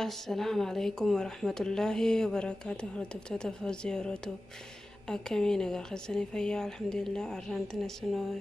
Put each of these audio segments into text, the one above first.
السلام عليكم ورحمة الله وبركاته. هردفتو فوزيروتو أكمين خسني فيا الحمد لله أرانتنا سنو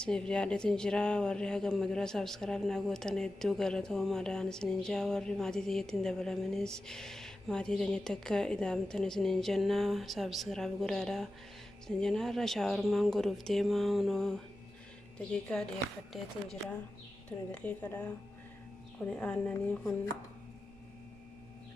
سنيف ريادة تنجرا وريها قم مدرسة سبسكرايب ناقوتنا يدو قالتو مادان سننجا وري ماتي تيتين دبلا منيس ماتي تنيتك إذا متنا سننجنا سبسكرايب قرادا سنجنا را شاور مان قروف ديما ونو دقيقة دي فتة تنجرا تنو دقيقة دا قولي آناني هن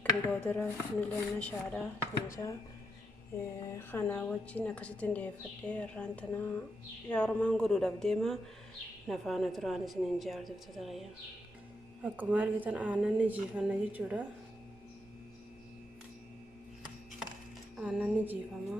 كنقودرا نلنا شعرا سنجا خانا وجهنا كستن دي فتة رانتنا شاور مان قروف ديما نفانا تراني سننجا تتغير أكما رجتن آناني جيفانا جيجورا آناني جيفاما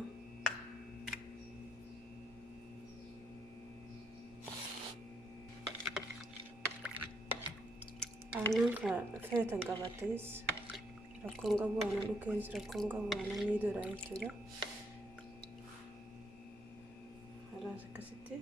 أنا فاتن قبضتنس ركون قبوا أنا لوكينس ركون قبوا أنا نيدو رايت كده خلاص كستي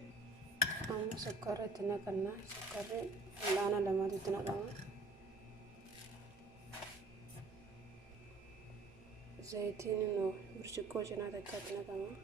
أنا سكرت تنقلنا سكري لا أنا لما تتنقلنا زيتين إنه برشقو جنا تكتنا كمان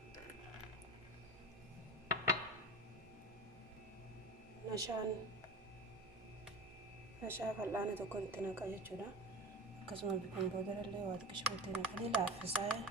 نشان فلانة تكون تناقا يجودا كسما بيكون بودر اللي واد كشمل تناقا لي لافزايا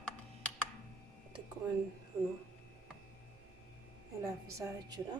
تكون هنا لافزايا يجودا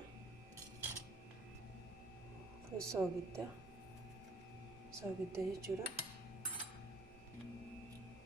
سوغيدا يجودا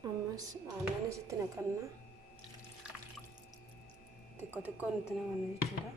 أمس أنا نسيت تناقنا تكون تناقا يجودا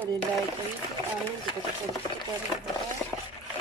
ولله الحمد آمين تكون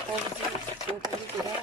أرضي وتجي كده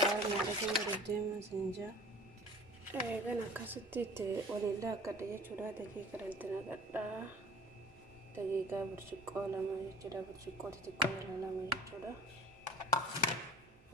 شعر معرفين رديم سنجا أنا كستيت ولله كده يجودا دقيقة رنتنا كده دقيقة برشقة لما يجودا برشقة تتكون لما يجودا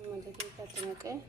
أما دقيقة تناقة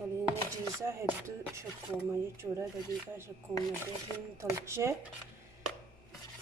ولينا جيسا هدو شكوما يجورا دقيقة شكوما ديكين تلجي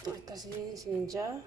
التسلين سنجا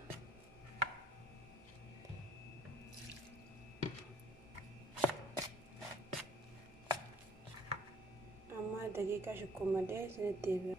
أما دقيقة شكوما دي سنتيبي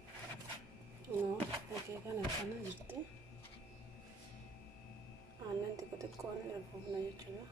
دقيقة نكنا جرتي أنا انتكو تكون رفوفنا يجورا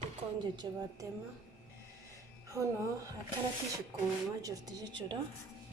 تكون ججبات ديما هنا أكلت شكوما جرت جورا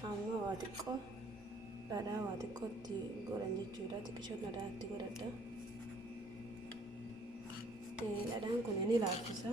أما واتكو لا واتكو تي غوران جورا تكشون لا تغوردا لا نقول إني لافسا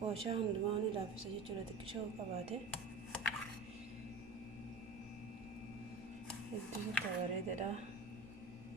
كوشا عندما لافسا جورا تكشون كباده إدي توري ده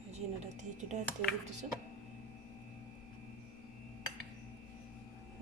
أجينا دتي جورا توري تسو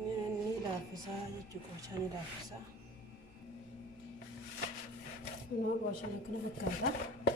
ni lafisa yichuko chani lafisa no bosha nakna bakara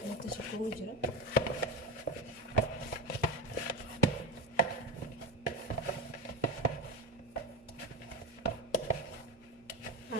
mate shukku jira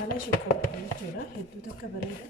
ala shukku jira heddu takka bareda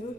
no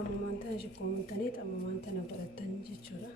amanta shukku mantani amanta na baratan jichura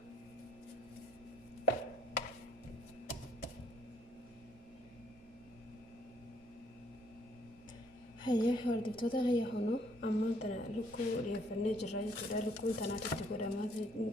هيا هردفتودا هيا هونو أما تنا لكو ريفني جراي جرا لكو تنا تتقول ما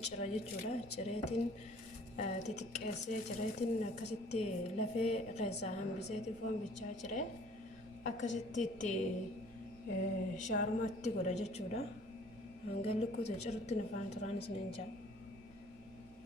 جراي جرا جراتين تتكاسي جراتين كستي لفي غزا هم بزيتي فهم بتشاجرة أكستي تي شارمات تقول جرا هنقول لكو تجربت نفان تراني سننجا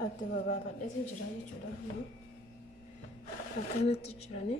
أتبع بابا لازم جراي جرا هونو أكنت تجراني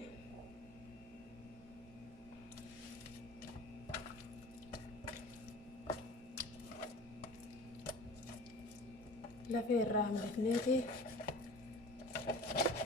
لا في الرحم بثنيتي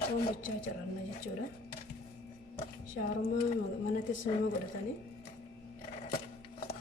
ثم بتشاجر لنا جتورة شعرما ما نتسمى ما قلتني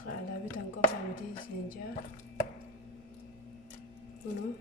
على بتنقف عمتي سنجا ونو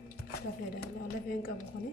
لا في ده لا في إنك بخوني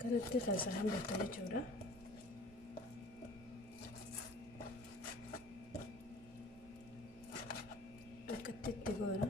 akkanatti kan hambifta jechuudha. Akkatti itti goona.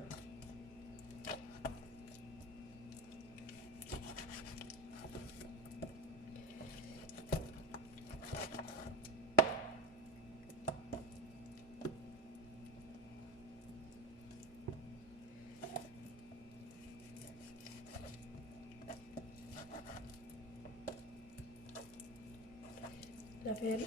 Lafeen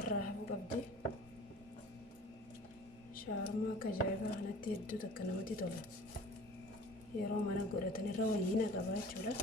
irraa hafuu qabdi. Shawarmaa akka ajaa'ibaa kanatti hedduu takka namatti tola. Yeroo mana godhatan irra wayyiina qaba jechuudha.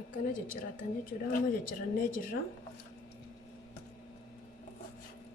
Akkana cicciratan jechuudha. Amma ciccirannee jirra.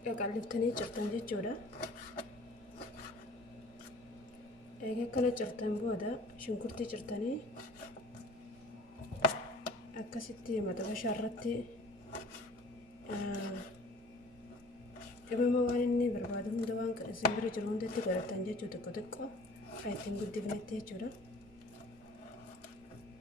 Qaqalliftanii cirtan jechuudha. Egaa akkana cirtan booda shunkurtii cirtanii akkasitti maxabashaa irratti qimama waan inni barbaadu hunda waan isin bira jiru hundatti godhatan jechuu tokko tokko ittiin guddifnetti jechuudha.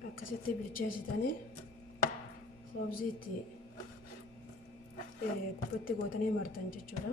Akkasitti bilcheessitanii soobsiitti gubbatti gootanii martan jechuudha.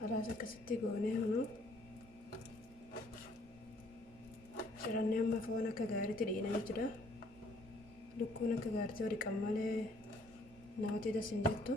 Halaas akkasitti goonee hunu cirannee amma foon akka gaariitti dhiina jechuudha. Lukkuun akka gaariitti dhiqan malee namatti dasin jettu.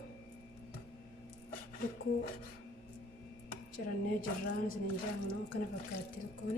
Lukkuu cirannee jirraan isiniin jaa hunu kana fakkaatti lukkuun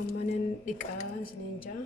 amma nin dhiqaa isiniin jaa.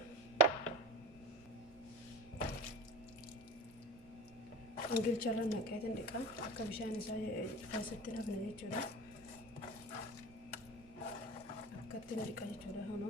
Gilcharra naqeetiin dhiqaa akka bishaan isaa keessatti nafne jechuudha. Akkatti dhiqa jechuudha hunu.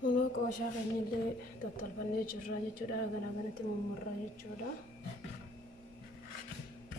Hunu qooshaa keenyallee tottolfannee jirra jechuudha. Ganaa ganatti mummurraa jechuudha.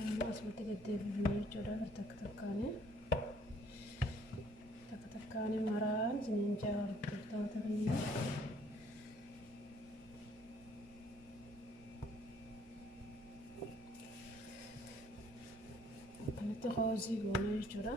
Amma asumatti deddeebifne jechuudha takka takkaanii. Kaani maraan isiniin jaallattoota kiyya. Akkanatti hoosii goona jechuudha.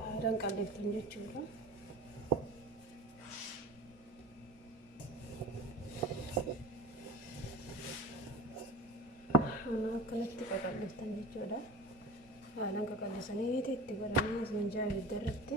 Aadaan qalleeftan jechuudha. Akkanatti qaqalleeftan jechuudha. Haalaan qaqallisanii itti godhanii isiniin ibidda irratti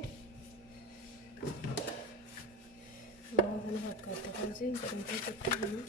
waan kana fakkaatu hoosiin jedhamtee jirti hunu.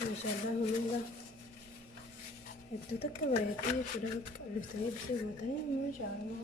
Maashaallah hunuudha hedduu takka bareeddii jechuudha. Qalliftanii itti gootanii maashaallah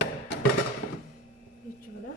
jechuudha.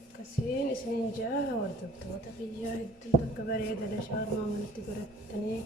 Akkasiin isiniin jaa hordoftoota kiyyaa hedduu takka bareeda shawarmaa manatti godhattanii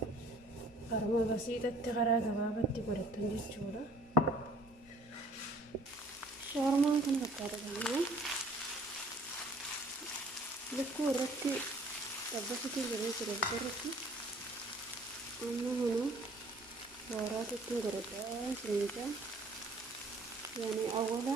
harma basiidatti karaa gabaabatti godhatan jechuudha. Shawarmaan kan fakkaatu kana lukkuu irratti tabbasitii jiru jechuudha irratti. Amma hunu booraatti godhadhaa isiniin jaa. Yani awwala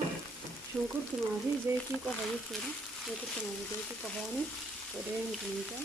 shunkurtumaa fi zayitii qofa jechuudha. Shunkurtumaa fi zayitii qofaanii godheen isiniin jaa.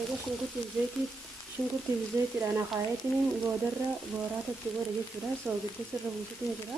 Egaa shunkurtii fi zayitiidhaan akaayetiin boodarra booraatatti godha jechuudha. Soogidda sirra bulchuutiin jira.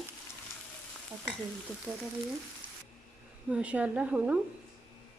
Akka hordoftoota kiyya. Maashaallah hunu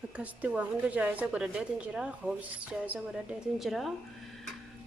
akkasitti waa hunda jaayisa godhadheetiin jira. Hoobsis jaayisa godhadheetiin jira.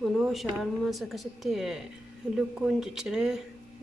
Hunu shawarmaas akkasitti lukkuun cicciree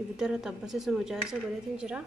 ibiddarra tabbasisuma jaayisa godheetiin jira.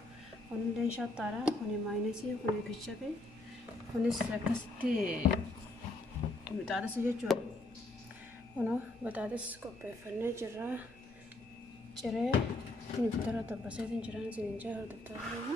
Kunillee shattaadha. Kuni maayinesii, kuni kichape. Kunis akkasitti bixaalessa jechuudha. Kunoo baxaalis qopheeffannee jirra. Ciree ibiddarra tabbaseetiin jiran isiniin jaa hordoftoota.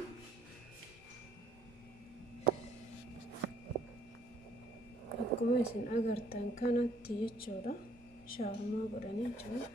Akkuma isin agartan kanatti jechuudha. Shawarmaa godhanii jechuudha.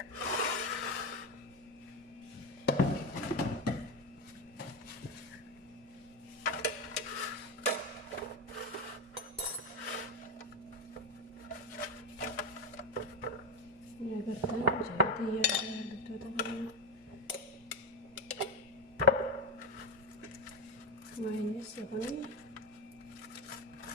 Mainis kun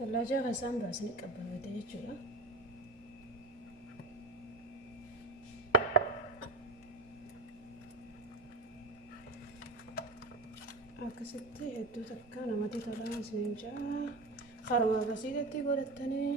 Dalaga kasaan baasanii qabbaneete jechuudha. Akkasitti hedduu takka namatti tolan isiniin jaa haruma basiidatti godhattanii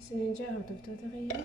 isiniin jaa hordoftoota kiyya.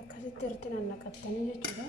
Akkasitti irratti nannaqattanii jechuudha.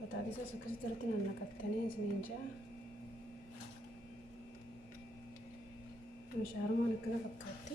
Bataatisaas akkasitti irratti nannaqattanii isiniin jaa. Shaarmaan akkana fakkaatti.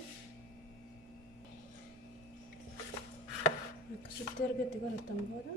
Akkasitti erga itti godhattan booda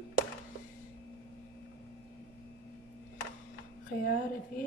khiyaarii fi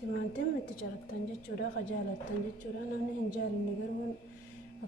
timaatimii itti carattan jechuudha. Ka jaalattan jechuudha. Namni hin jaalanne garuu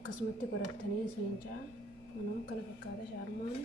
akkasumatti godhattanii isiniin jaa. Kunoo akkana fakkaata shaarmaan.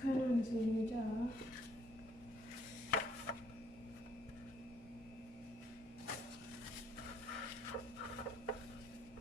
Kanan isiniin jaa.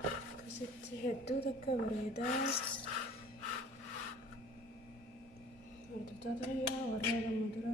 Akkasitti hedduu takka bareedaa. Hordoftoota kiyyaa warra gamma dura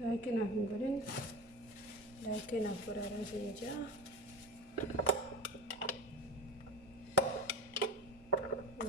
laayikii naaf hin godhin laayikii naaf godhaa isiniin jaa.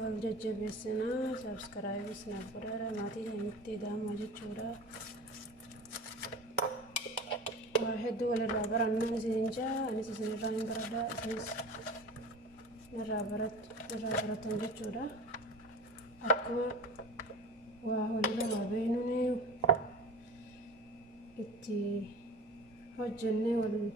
Wal jajjabeessinaa sabskaraayibis naaf godhaa maatii isaaniitti daamaa jechuudha. Waa hedduu walirraa barannaan isiniin jaa. Anis isinirraa hin baradhaa isinis irraa baratan jechuudha. Akkuma waa walirraa beeknuun itti hojjennee wal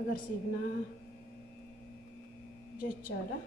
agarsiifnaa jechaadha.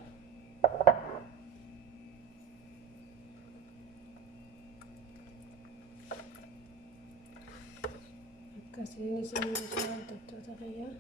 Akkasiin isiniin jaa hordoftoota kiyyaa.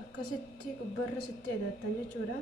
Akkasitti gubbarra sitti edattan jechuudha.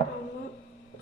Amma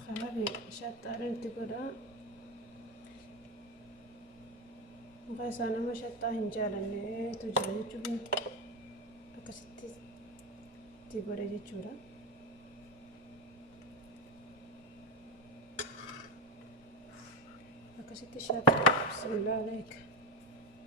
kalabi shaxxaadhaan itti godhaa. Muka isaa nama shaxxaa hin jaalanneetu jira jechuudha. Akkasitti itti godhe jechuudha. Akkasitti shaxxaa bismillah aleek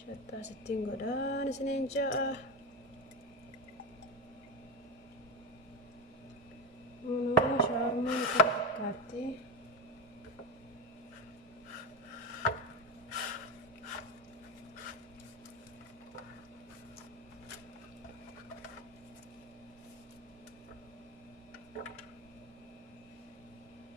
shaxxaa sittiin godhaan isiniin jaa. Shaarmaan kan fakkaatti.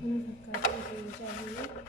Kana fakkaatti isiniin jaa.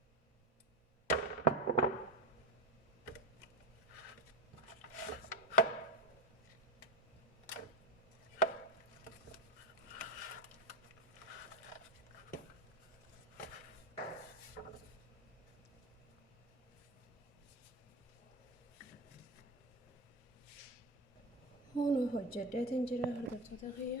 هون hojjedheet hin jira hordoftoota kiyya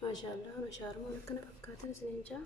maashaallah nu shaarmaan akkana fakkaatan isiniin jaa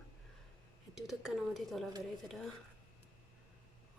hedduu takka namatti tola bareedadha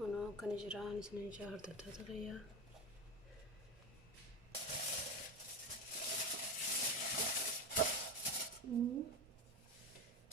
hono akkana jiraan isiniin jaa hordoftoota kiyya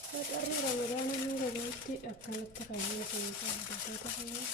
Faxarri Ramadaana hanga baatti akkanatti fayyee isiniin jaa hordoftoota kiyya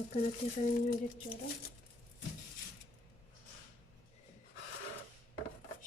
akkanatti fayyee jechuudha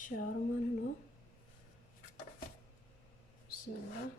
shaarmaan hono bismillah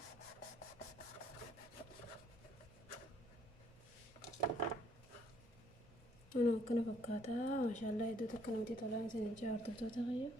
hono akkana fakkaata maashaallah hedduu takka namatti tola isiniin jaa hordoftoota kiyya